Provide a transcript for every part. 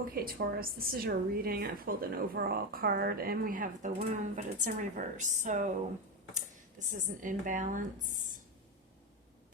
Okay, Taurus, this is your reading. I pulled an overall card and we have the womb, but it's in reverse. So this is an imbalance.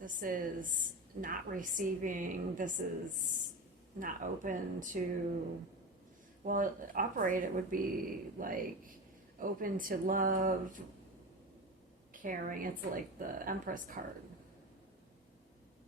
This is not receiving. This is not open to, well, operate, it would be like open to love, caring. It's like the Empress card.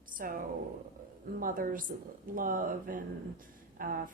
So mother's love and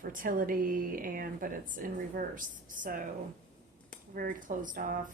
fertility, and but it's in reverse. So very closed off,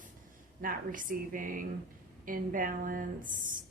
not receiving, imbalance.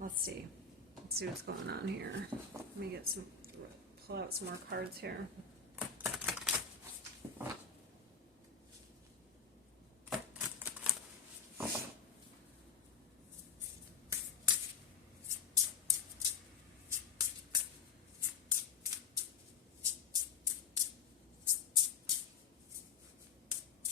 Let's see. Let's see what's going on here. Let me pull out some more cards here.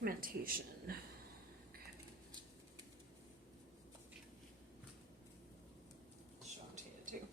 Fragmentation. Okay. Show it to you too.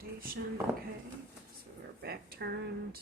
Foundation, okay, so we're back turned.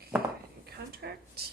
Okay, contract.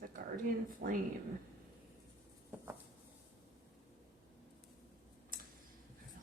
The Guardian Flame.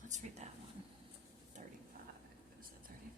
Let's read that one. 35. Is it 35?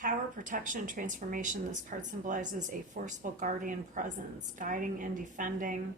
Power, protection, transformation. This card symbolizes a forceful guardian presence, guiding and defending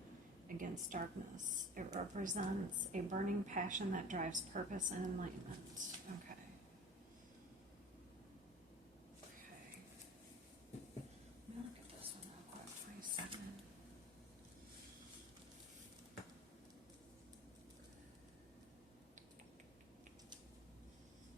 against darkness. It represents a burning passion that drives purpose and enlightenment. Okay. Okay. Let me look at this one real quick. 27.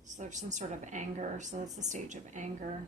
So there's some sort of anger. So that's the stage of anger.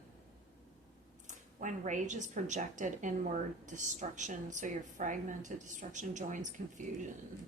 When rage is projected inward, destruction. So you're fragmented, destruction joins confusion.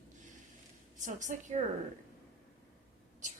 So it looks like you're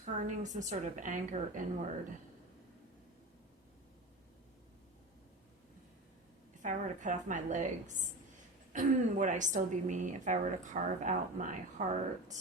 turning some sort of anger inward. If I were to cut off my legs, would I still be me? If I were to carve out my heart,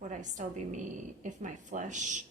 would I still be me? If my flesh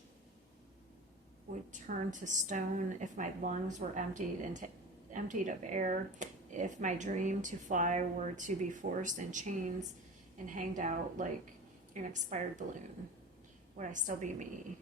would turn to stone, if my lungs were emptied of air, if my dream to fly were to be forced in chains and hanged out like an expired balloon, would I still be me?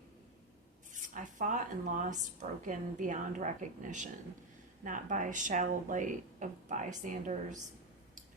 I fought and lost, broken beyond recognition, not by shallow light of bystanders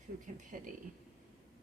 who can pity,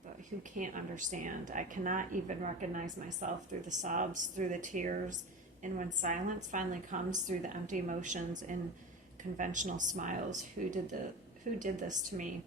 but who can't understand. I cannot even recognize myself through the sobs, through the tears, and when silence finally comes through the empty emotions and conventional smiles. Who did this to me?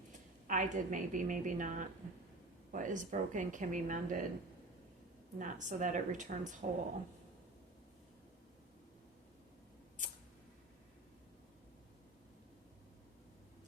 I did, maybe, maybe not. What is broken can be mended, not so that it returns whole.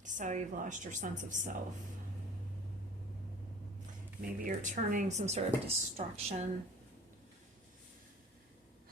So you've lost your sense of self. Maybe you're turning some sort of destruction.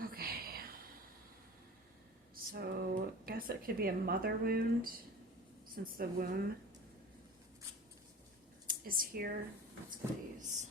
Okay. So I guess it could be a mother wound since the womb is here. Let's go these.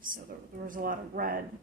So there was a lot of red.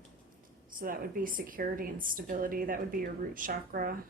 So that would be security and stability. That would be your root chakra.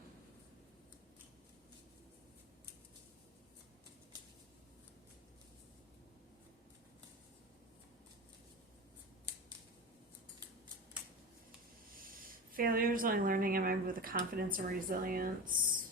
Failures, only learning, am I with the confidence and resilience?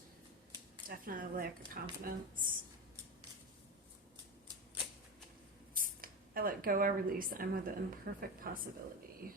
Definitely lack of confidence. I let go, I release, I'm with the imperfect possibility.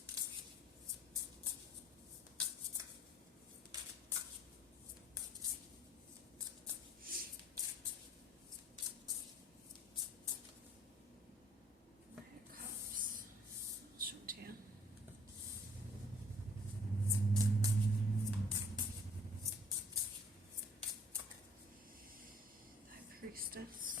Priestess.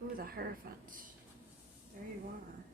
Ooh, the Hierophant. There you are.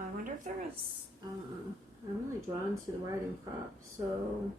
I wonder if there was, I'm really drawn to the riding crop, so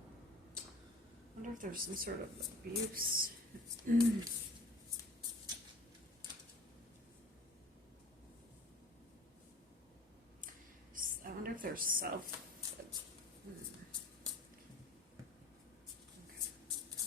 I wonder if there's some sort of abuse. I wonder if there's self. Okay.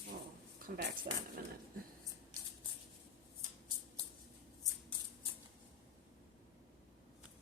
We'll come back to that in a minute.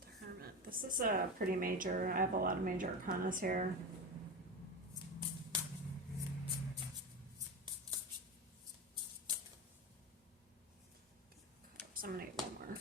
The Hermit. This is a pretty major. I have a lot of major arcanas here. So I'm gonna get one more.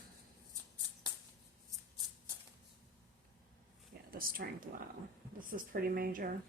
The Strength, wow. This is pretty major.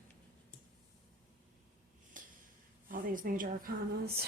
All these major arcanas.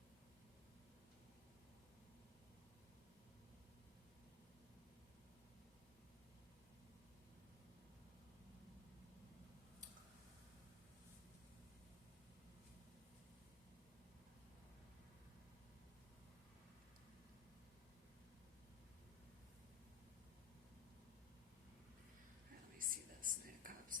See this Knight of Cups.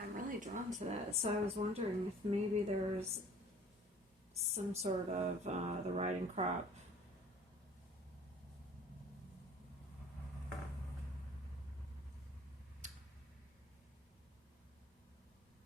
I'm really drawn to that, so I was wondering if maybe there's some sort of the riding crop.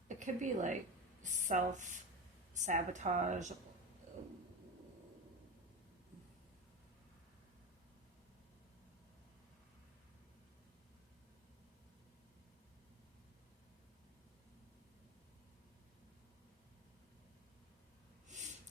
It could be like self-sabotage.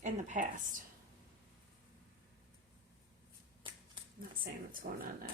In the past. I'm not saying what's going on now.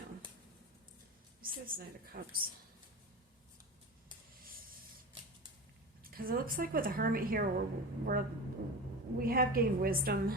This is Knight of Cups. Because it looks like with the Hermit here, we have gained wisdom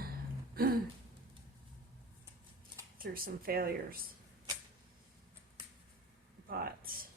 through some failures. But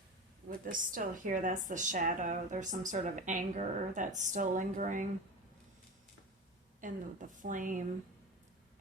with this still here, that's the shadow. There's some sort of anger that's still lingering. And the flame,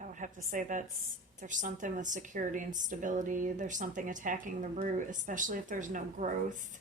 I would have to say there's something with security and stability. There's something attacking the root, especially if there's no growth.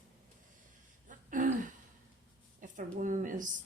If the womb is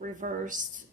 reversed,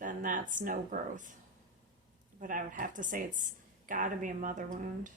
then that's no growth. But I would have to say it's got to be a mother wound.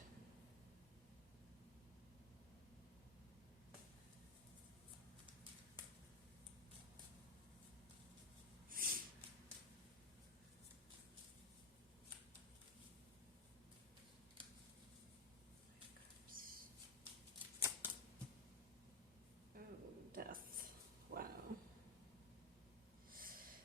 Death. Wow.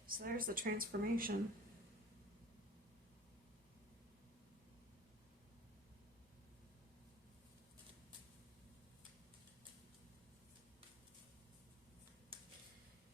So there's the transformation.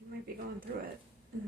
You might be going through it. Look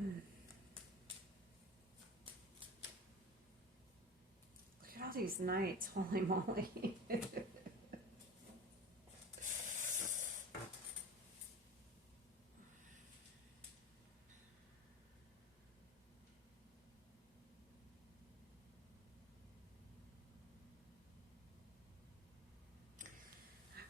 at all these knights. Holy moly. I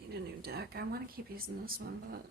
need a new deck. I want to keep using this one, but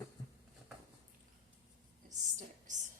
it sticks.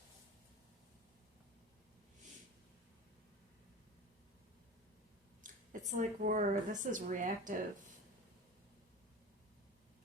It's like this is reactive.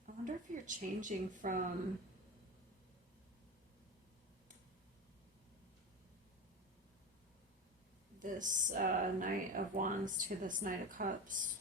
I wonder if you're changing from this Knight of Wands to this Knight of Cups.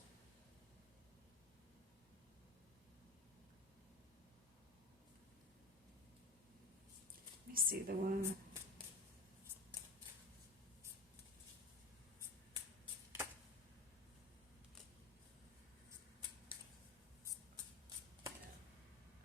Let me see the one.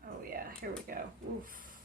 Oh yeah, here we go. Oof.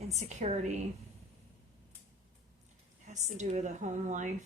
Insecurity. Has to do with a home life.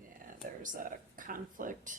Yeah, there's a conflict.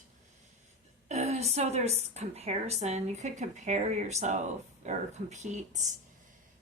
So there's comparison. You could compare yourself or compete.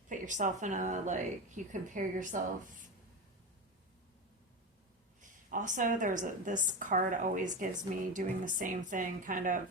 Put yourself in a, like, you compare yourself. Also, this card always gives me doing the same thing, kind of.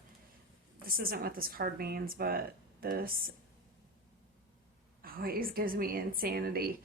This isn't what this card means, but this always gives me insanity.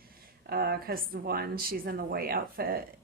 Because one, she's in the white outfit.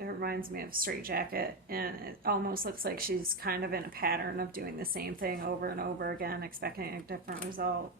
It reminds me of a straitjacket, and it almost looks like she's kind of in a pattern of doing the same thing over and over again, expecting a different result.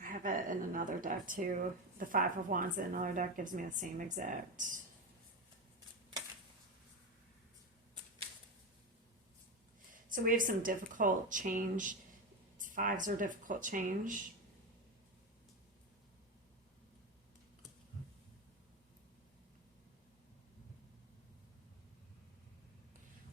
I have it in another deck too. The Five of Wands in another deck gives me the same exact. So we have some difficult change. Fives are difficult change.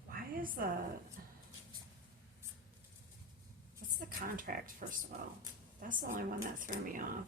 Why is what's the contract, first of all? That's the only one that threw me off.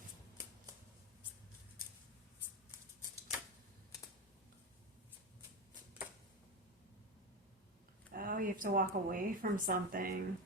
Oh, you have to walk away from something.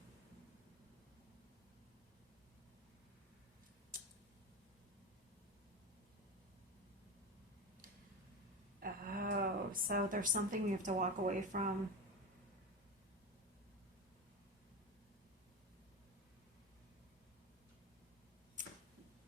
Oh, so there's something you have to walk away from.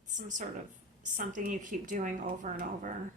Some sort of something you keep doing over and over.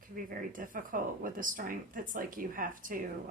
Can be very difficult with the strength. It's like you have to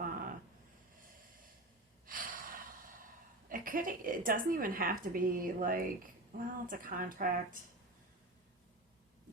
it doesn't even have to be like, well, it's a contract.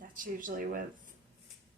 That's usually with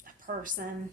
a person.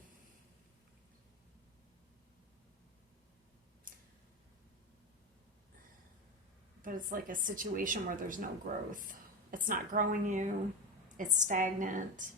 But it's like a situation where there's no growth. It's not growing you. It's stagnant.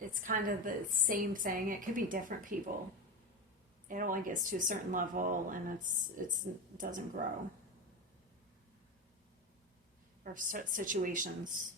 It's kind of the same thing. It could be different people. It only gets to a certain level and it doesn't grow. Or situations.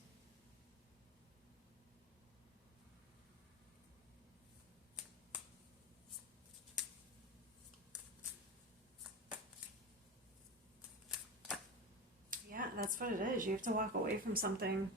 Yeah, that's what it is. You have to walk away from something.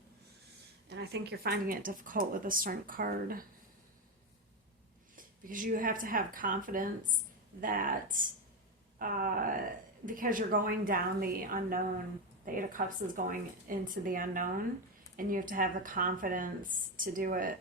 And I think you're finding it difficult with the Strength card. Because you have to have confidence that because you're going down the unknown, the Eight of Cups is going into the unknown, and you have to have the confidence to do it.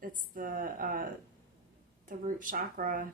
It's the root chakra.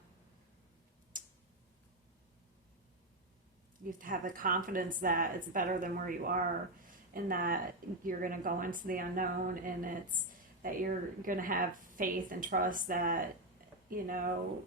You have to have the confidence that it's better than where you are, and that you're going to go into the unknown, and it's that you're going to have faith and trust that, you know,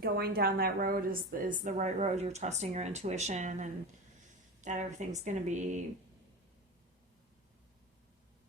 going down that road is the right road. You're trusting your intuition, and that everything's going to be,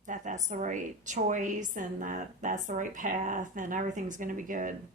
that's the right choice, and that's the right path, and everything's going to be good.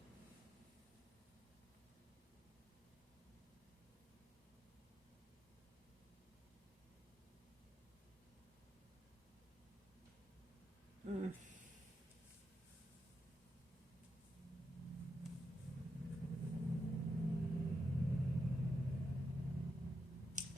Mm.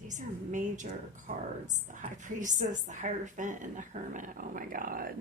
These are major cards. The High Priestess, the Hierophant, and the Hermit. Oh my god.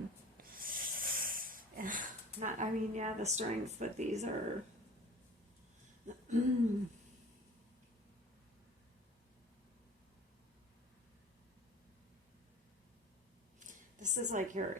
Not, I mean, yeah, the Strength, but these are... This is like your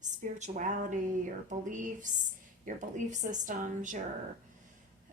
spirituality, your beliefs, your belief systems, your,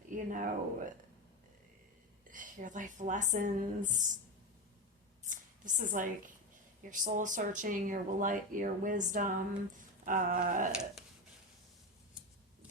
you know, your life lessons. This is like your soul searching, your wisdom.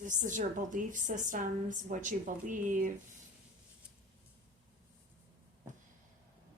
This is your belief systems, what you believe.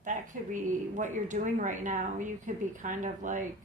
That could be what you're doing right now. You could be kind of like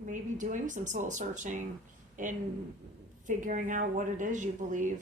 maybe doing some soul searching and figuring out what it is you believe.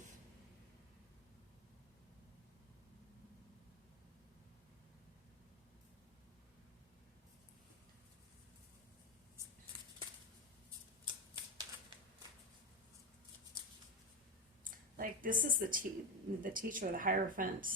Like, this is the teacher, the Hierophant.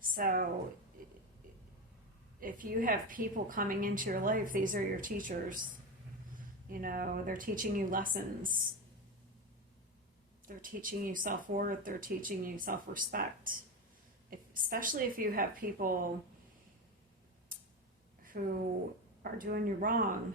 So if you have people coming into your life, these are your teachers. You know, they're teaching you lessons. They're teaching you self-worth. They're teaching you self-respect. Especially if you have people who are doing you wrong.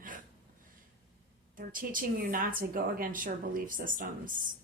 They're teaching you not to go against your belief systems.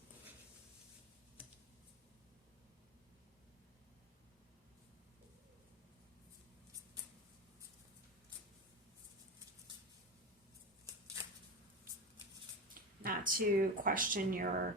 Not to question your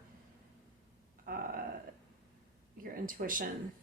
intuition.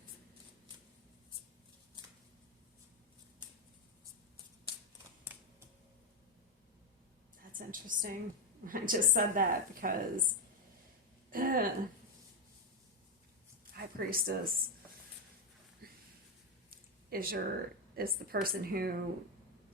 That's interesting. I just said that because High Priestess is the person who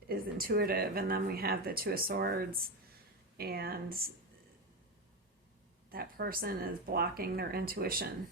is intuitive, and then we have the Two of Swords, and that person is blocking their intuition.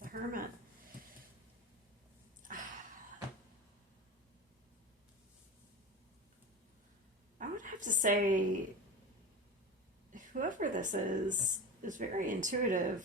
The Hermit. I would have to say, whoever this is very intuitive.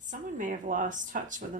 Someone may have lost touch with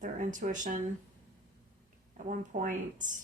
their intuition at one point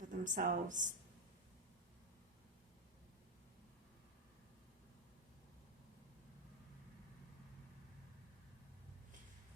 with themselves.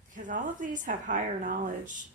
Because all of these have higher knowledge.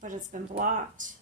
But it's been blocked.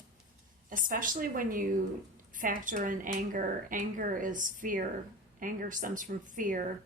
Especially when you factor in anger. Anger is fear. Anger stems from fear.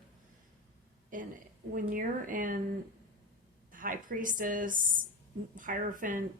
And when you're in High Priestess, Hierophant,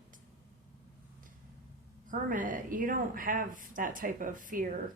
Hermit, you don't have that type of fear.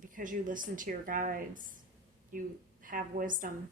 Because you listen to your guides. You have wisdom.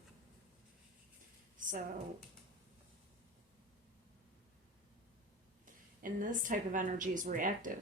So, and this type of energy is reactive.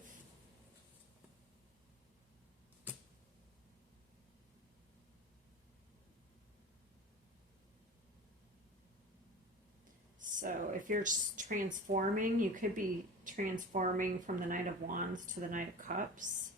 So if you're transforming, you could be transforming from the Knight of Wands to the Knight of Cups.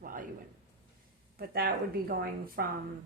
Well, you wouldn't. But that would be going from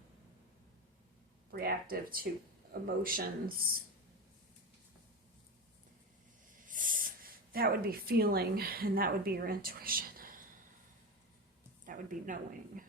reactive to emotions. That would be feeling, and that would be your intuition. That would be knowing.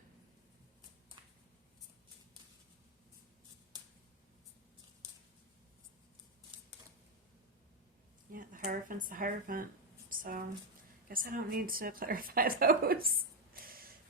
Yeah, the Hierophant's the Hierophant. So, I guess I don't need to clarify those.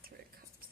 Three of Cups.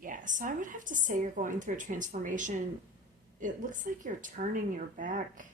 Yeah, so I would have to say you're going through a transformation. It looks like you're turning your back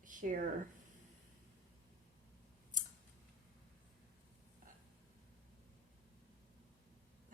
here.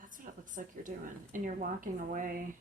That's what it looks like you're doing. And you're walking away.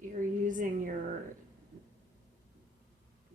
You're using your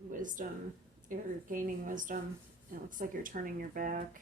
wisdom. You're gaining wisdom. It looks like you're turning your back.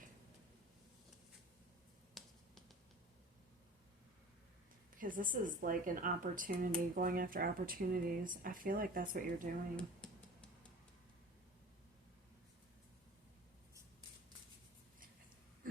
Because this is like an opportunity, going after opportunities. I feel like that's what you're doing.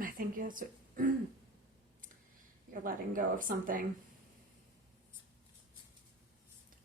I think yes, you're letting go of something,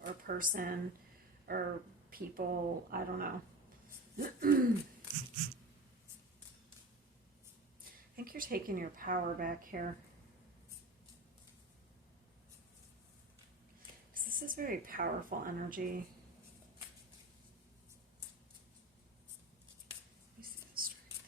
or person, or people, I don't know. I think you're taking your power back here. This is very powerful energy. Let me see that strength.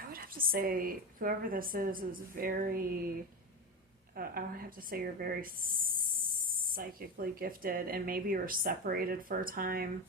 I would have to say, whoever this is very, I would have to say you're very psychically gifted, and maybe you're separated for a time.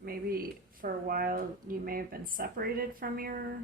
Maybe for a while you may have been separated from your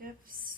gifts.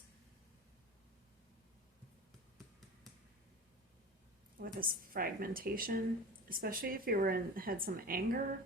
With this fragmentation, especially if you were had some anger.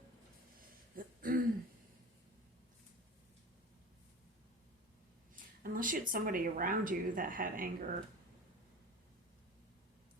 Unless you had somebody around you that had anger,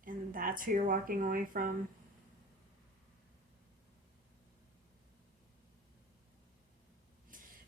and that's who you're walking away from.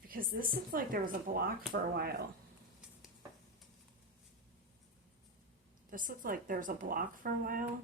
Because this looked like there was a block for a while. This looks like there's a block for a while.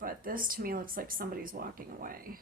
But this to me looks like somebody's walking away.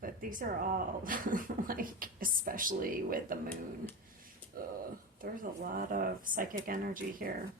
But these are all, like, especially with the moon. There's a lot of psychic energy here.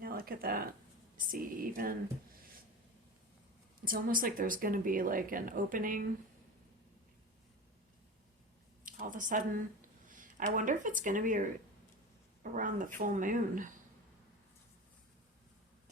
Yeah, look at that. See, even, it's almost like there's going to be like an opening all of a sudden. I wonder if it's going to be around the full moon.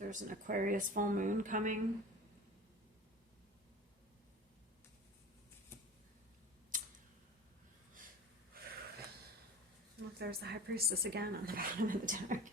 There's an Aquarius full moon coming. Look, there's the High Priestess again on the bottom of the deck.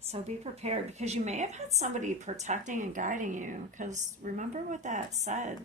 So be prepared, because you may have had somebody protecting and guiding you. Because remember what that said.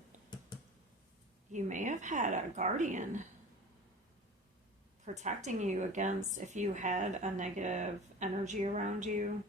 You may have had a guardian protecting you against if you had a negative energy around you.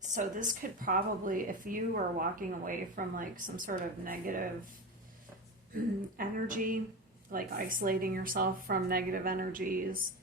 So this could probably, if you were walking away from like some sort of negative energy, like isolating yourself from negative energies,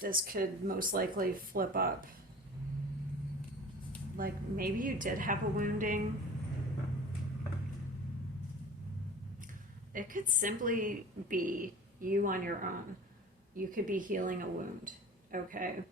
this could most likely flip up. Like maybe you did have a wounding. It could simply be you on your own. You could be healing a wound, okay?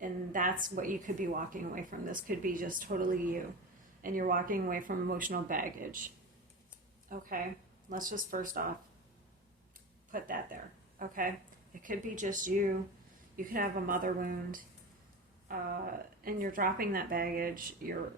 And that's what you could be walking away from. This could be just totally you. And you're walking away from emotional baggage. Okay, let's just first off put that there. Okay, it could be just you. You could have a mother wound, and you're dropping that baggage. You're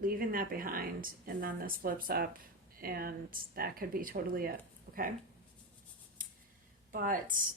leaving that behind, and then this flips up, and that could be totally it. Okay, but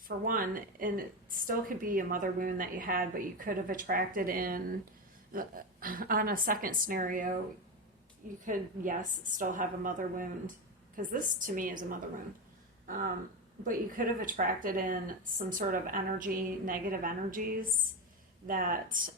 for one, and it still could be a mother wound that you had, but you could have attracted in. On a second scenario, you could, yes, still have a mother wound, because this to me is a mother wound. But you could have attracted in some sort of energy, negative energies that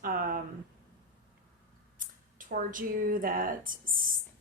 towards you, that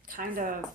kind of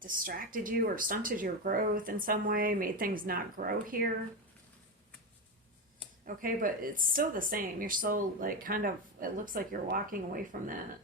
distracted you or stunted your growth in some way, made things not grow here. Okay, but it's still the same. You're still like kind of, it looks like you're walking away from that.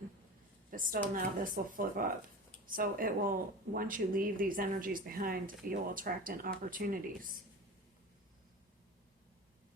But still now this will flip up. So it will, once you leave these energies behind, you'll attract in opportunities.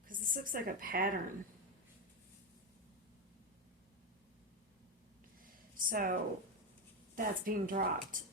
Because this looks like a pattern. So that's being dropped.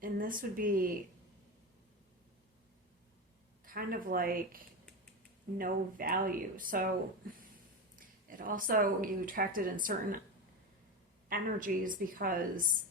And this would be kind of like no value. So it also, you attracted in certain energies because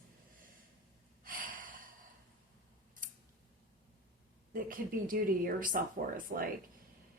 it could be due to your self-worth. Like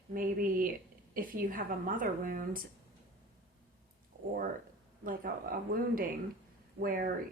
maybe if you have a mother wound or like a wounding where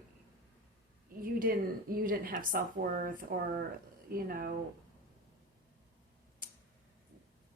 you didn't have self-worth, or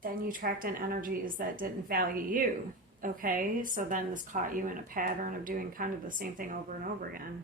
then you attract in energies that didn't value you. Okay, so then this caught you in a pattern of doing kind of the same thing over and over again.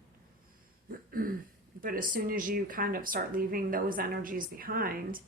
But as soon as you kind of start leaving those energies behind,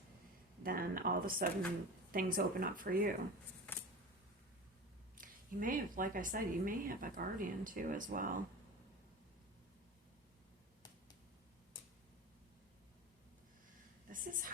then all of a sudden things open up for you. You may have, like I said, you may have a guardian too as well. This is the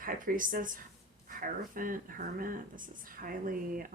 High Priestess, Hierophant, Hermit. This is highly,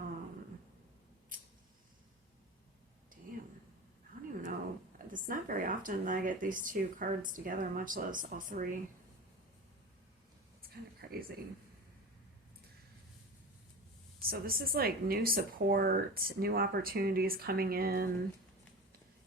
damn, I don't even know. It's not very often that I get these two cards together, much less all three. It's kind of crazy. So this is like new support, new opportunities coming in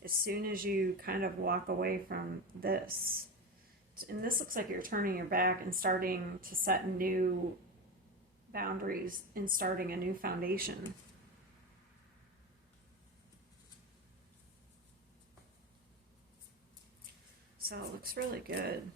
as soon as you kind of walk away from this. And this looks like you're turning your back and starting to set new boundaries and starting a new foundation. So it looks really good.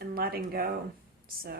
And letting go. So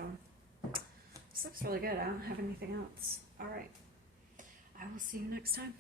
this looks really good. I don't have anything else. All right. I will see you next time.